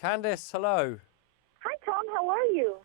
Candice, hello. Hi, Tom. How are you?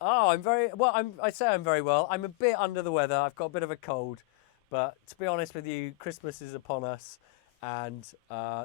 Oh, I'm very well. I say I'm very well. I'm a bit under the weather. I've got a bit of a cold, but to be honest with you, Christmas is upon us, and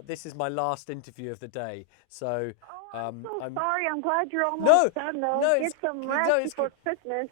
this is my last interview of the day. So Oh, I'm so I'm sorry. I'm glad you're almost no, done, though. no, Get some no, rest it's before Christmas.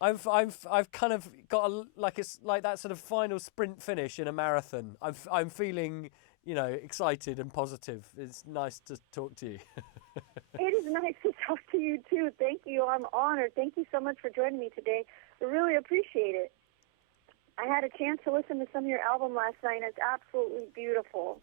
I've kind of got like it's like that sort of final sprint finish in a marathon. I'm feeling excited and positive. It's nice to talk to you. It is nice to talk to you, too. Thank you. I'm honored. Thank you so much for joining me today. I really appreciate it. I had a chance to listen to some of your album last night, and it's absolutely beautiful.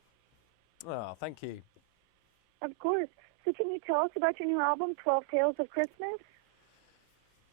Oh, thank you. Of course. So can you tell us about your new album, 12 Tales of Christmas?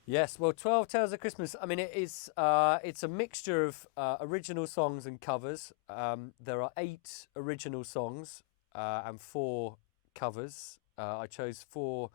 Yes, well, 12 Tales of Christmas. I mean, it's a mixture of original songs and covers. There are 8 original songs and 4 covers. I chose 4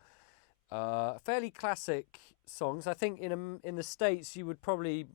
fairly classic songs. I think in the States you would probably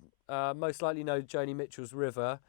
most likely know Joni Mitchell's River.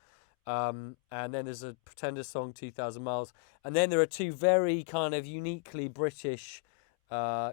And then there's a Pretender song, 2000 Miles. And then there are 2 very kind of uniquely British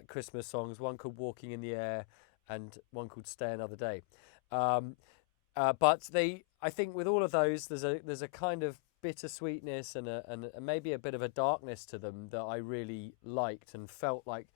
Christmas songs, one called Walking in the Air and one called Stay Another Day. Um, but I think with all of those, there's a kind of bittersweetness and maybe a bit of a darkness to them that I really liked and felt like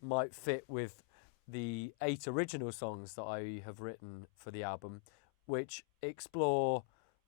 might fit with the 8 original songs that I have written for the album, which explore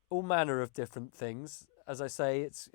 all manner of different things. As I say, it's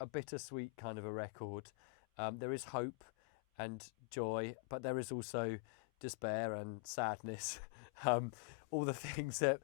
a bittersweet kind of a record. There is hope and joy, but there is also despair and sadness. um, all the things that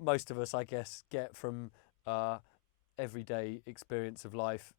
most of us, I guess, get from everyday experience of life,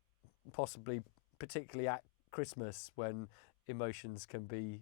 possibly particularly at Christmas when emotions can be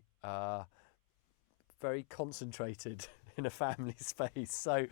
very concentrated in a family space. So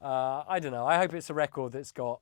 I don't know. I hope it's a record that's got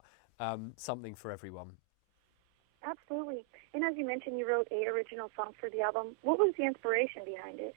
something for everyone. Absolutely. And as you mentioned, you wrote 8 original songs for the album. What was the inspiration behind it?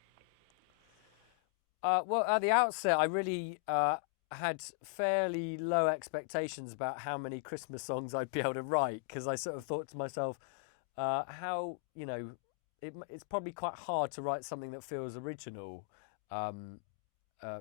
Well, at the outset, I really had fairly low expectations about how many Christmas songs I'd be able to write because I sort of thought to myself, how, it's probably quite hard to write something that feels original um,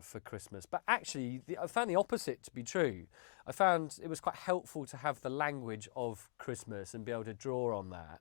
for Christmas. But actually, I found the opposite to be true. I found it was quite helpful to have the language of Christmas and be able to draw on that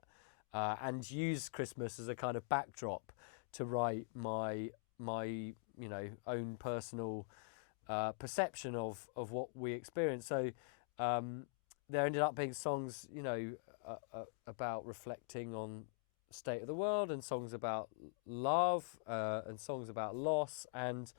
and use Christmas as a kind of backdrop to write my own personal perception of what we experience. So there ended up being songs about reflecting on state of the world and songs about love and songs about loss and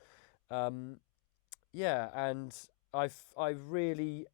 yeah, and I've really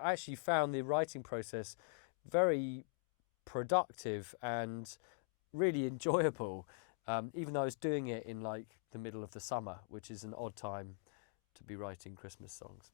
actually found the writing process very productive and really enjoyable, even though I was doing it in like the middle of the summer, which is an odd time to be writing Christmas songs.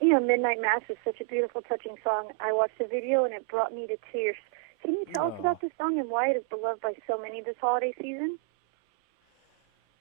You know, Midnight Mass is such a beautiful, touching song. I watched the video and it brought me to tears. Can you tell us about Oh. this song and why it is beloved by so many this holiday season?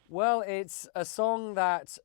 Well, it's a song that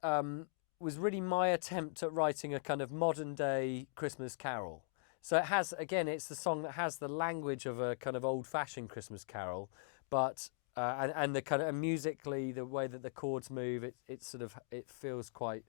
was really my attempt at writing a kind of modern day Christmas carol. So it has, again, it's the song that has the language of a kind of old fashioned Christmas carol, but and the kind of and musically the way that the chords move, it feels quite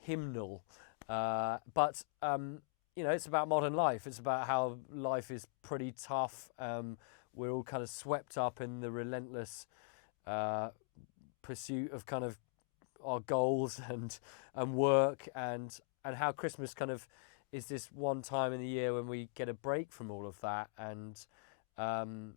hymnal. But it's about modern life. It's about how life is pretty tough. We're all kind of swept up in the relentless uh, pursuit of kind of our goals and work and how Christmas kind of is this one time in the year when we get a break from all of that um,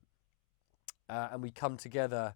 and we come together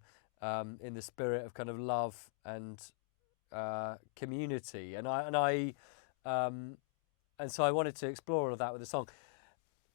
in the spirit of kind of love and community um, and so I wanted to explore all of that with the song.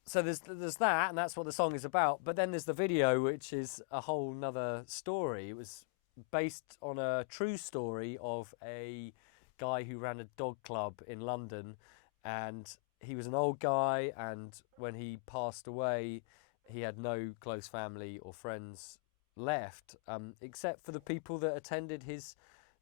So there's that, and that's what the song is about. But then there's the video, which is a whole nother story. It was based on a true story of a guy who ran a dog club in London, and he was an old guy. And when he passed away, he had no close family or friends left, except for the people that attended his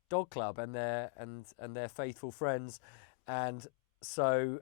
dog club and their faithful friends. And so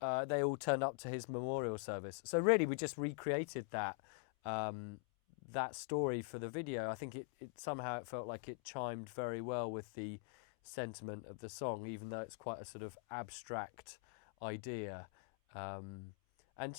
they all turned up to his memorial service. So really, we just recreated that story for the video. I think it somehow it felt like it chimed very well with the sentiment of the song, even though it's quite a sort of abstract idea. And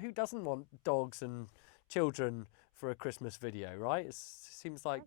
who doesn't want dogs and children for a Christmas video, right? It seems like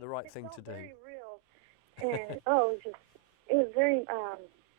the right thing to do. Very real, and it was very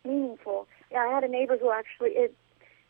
meaningful. Yeah, I had a neighbor who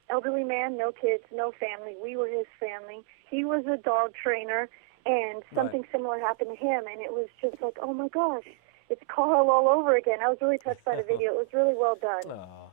elderly man, no kids, no family. We were his family. He was a dog trainer, and something similar happened to him, and it was just like, oh my gosh, it's Carl all over again. I was really touched by the video. It was really well done. Oh,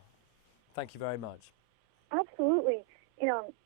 thank you very much. Absolutely.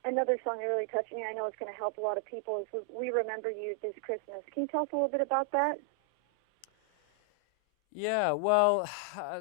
Another song that really touched me, I know it's going to help a lot of people, is We Remember You This Christmas. Can you tell us a little bit about that? Yeah, well,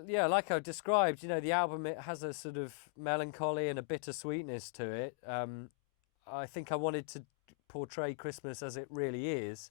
like I described, the album, it has a sort of melancholy and a bittersweetness to it. I think I wanted to portray Christmas as it really is,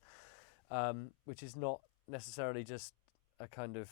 which is not necessarily just a kind of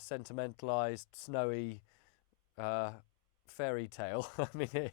sentimentalized, snowy fairy tale. I mean,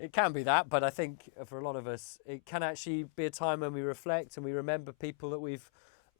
it can be that, but I think for a lot of us, it can actually be a time when we reflect and we remember people that we've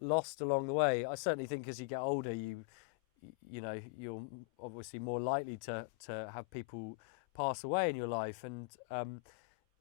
lost along the way. I certainly think as you get older, you're obviously more likely to have people pass away in your life, and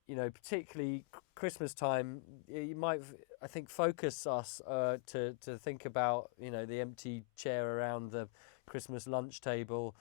particularly Christmas time, you might, I think, focus us to think about the empty chair around the Christmas lunch table,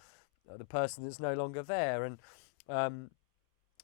the person that's no longer there, and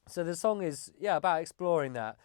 so the song is about exploring that.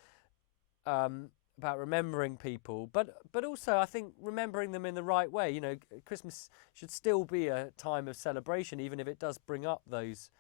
About remembering people, but also I think remembering them in the right way. Christmas should still be a time of celebration, even if it does bring up those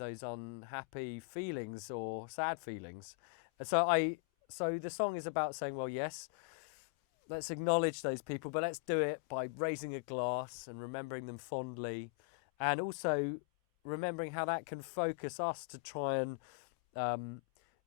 unhappy feelings or sad feelings. And so the song is about saying, well, yes, let's acknowledge those people, but let's do it by raising a glass and remembering them fondly, and also remembering how that can focus us to try and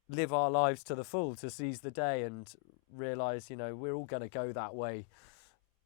live our lives to the full, to seize the day and realise, we're all going to go that way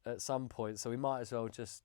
at some point. So we might as well just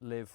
live,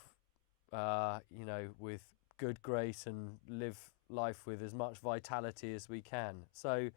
with good grace and live life with as much vitality as we can. So,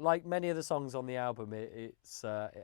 like many of the songs on the album, it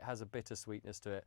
has a bittersweetness to it,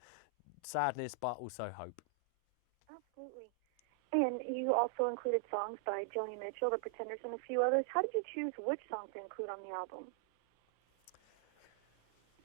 sadness, but also hope. Absolutely. And you also included songs by Joni Mitchell, The Pretenders, and a few others. How did you choose which songs to include on the album?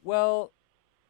Well,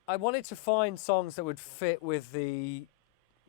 I wanted to find songs that would fit with the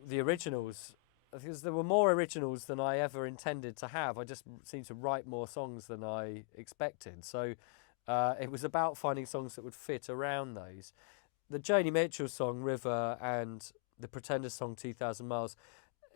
originals, because there were more originals than I ever intended to have. I just seemed to write more songs than I expected. So it was about finding songs that would fit around those. The Joni Mitchell song, River, and the Pretenders song, 2,000 Miles,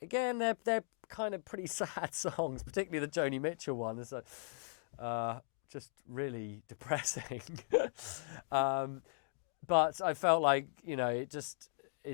again, they're kind of pretty sad songs, particularly the Joni Mitchell one. It's just really depressing. But I felt like, it's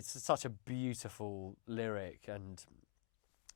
such a beautiful lyric and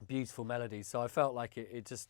beautiful melody. So I felt like it just,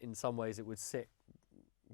in some ways, it would sit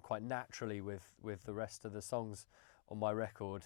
quite naturally with the rest of the songs on my record.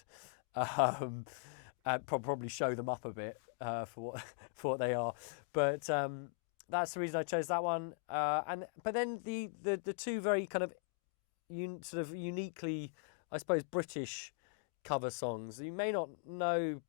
And probably show them up a bit for what they are. But that's the reason I chose that one. But then the two very kind of sort of uniquely, I suppose, British cover songs you may not know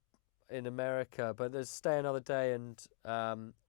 in America, but there's Stay Another Day and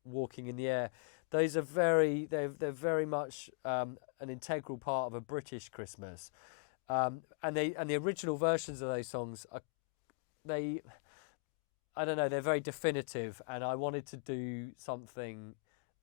Walking in the Air. Those are they're very much an integral part of a British Christmas. And the original versions of those songs I don't know, they're very definitive, and I wanted to do something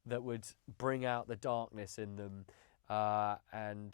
that would bring out the darkness in them, and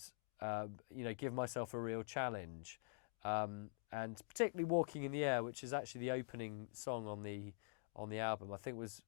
give myself a real challenge. And particularly Walking in the Air, which is actually the opening song on the album, I think was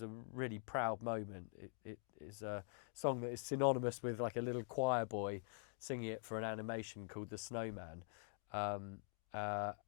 a really proud moment. It is a song that is synonymous with like a little choir boy singing it for an animation called The Snowman.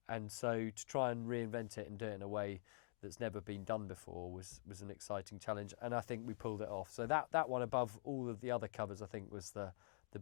And so to try and reinvent it and do it in a way that's never been done before was an exciting challenge, and I think we pulled it off. So that one, above all of the other covers, I think was the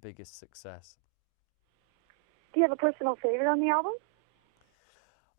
biggest success. Do you have a personal favorite on the album?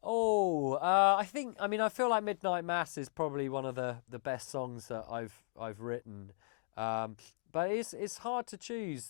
I feel like Midnight Mass is probably one of the best songs that I've written. But it's hard to choose.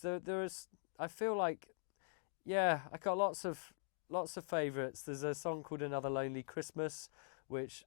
I feel like, yeah, I got lots of favourites. There's a song called Another Lonely Christmas, which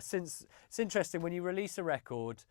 since it's interesting when you release a record,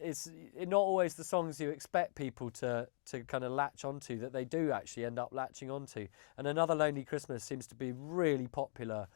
it's not always the songs you expect people to kind of latch onto that they do actually end up latching onto. And Another Lonely Christmas seems to be really popular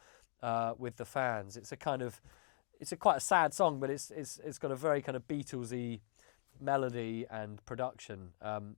with the fans. It's quite a sad song, but it's got a very kind of Beatlesy melody and production.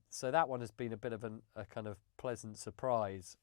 So that one has been a bit of a kind of pleasant surprise.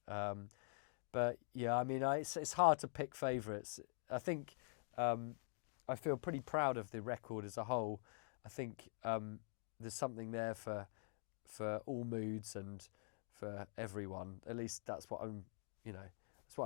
But yeah, I mean, it's hard to pick favourites. I think I feel pretty proud of the record as a whole. I think there's something there for all moods and for everyone. At least that's what I'm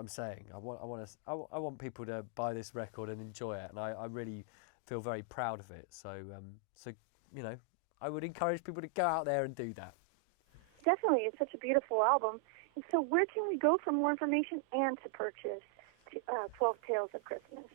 saying. I want people to buy this record and enjoy it, and I really feel very proud of it. So I would encourage people to go out there and do that. Definitely, it's such a beautiful album. And so, where can we go for more information and to purchase 12 Tales of Christmas?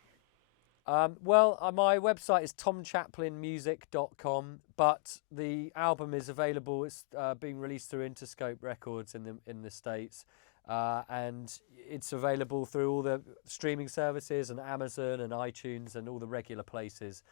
Well, my website is tomchaplinmusic.com, but the album is available. It's being released through Interscope Records in the States, and it's available through all the streaming services and Amazon and iTunes and all the regular places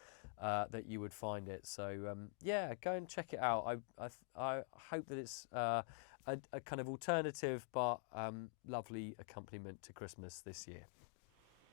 that you would find it. So yeah, go and check it out. I hope that it's a kind of alternative but lovely accompaniment to Christmas this year.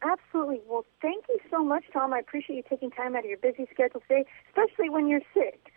Absolutely. Well, thank you so much, Tom. I appreciate you taking time out of your busy schedule today, especially when you're sick.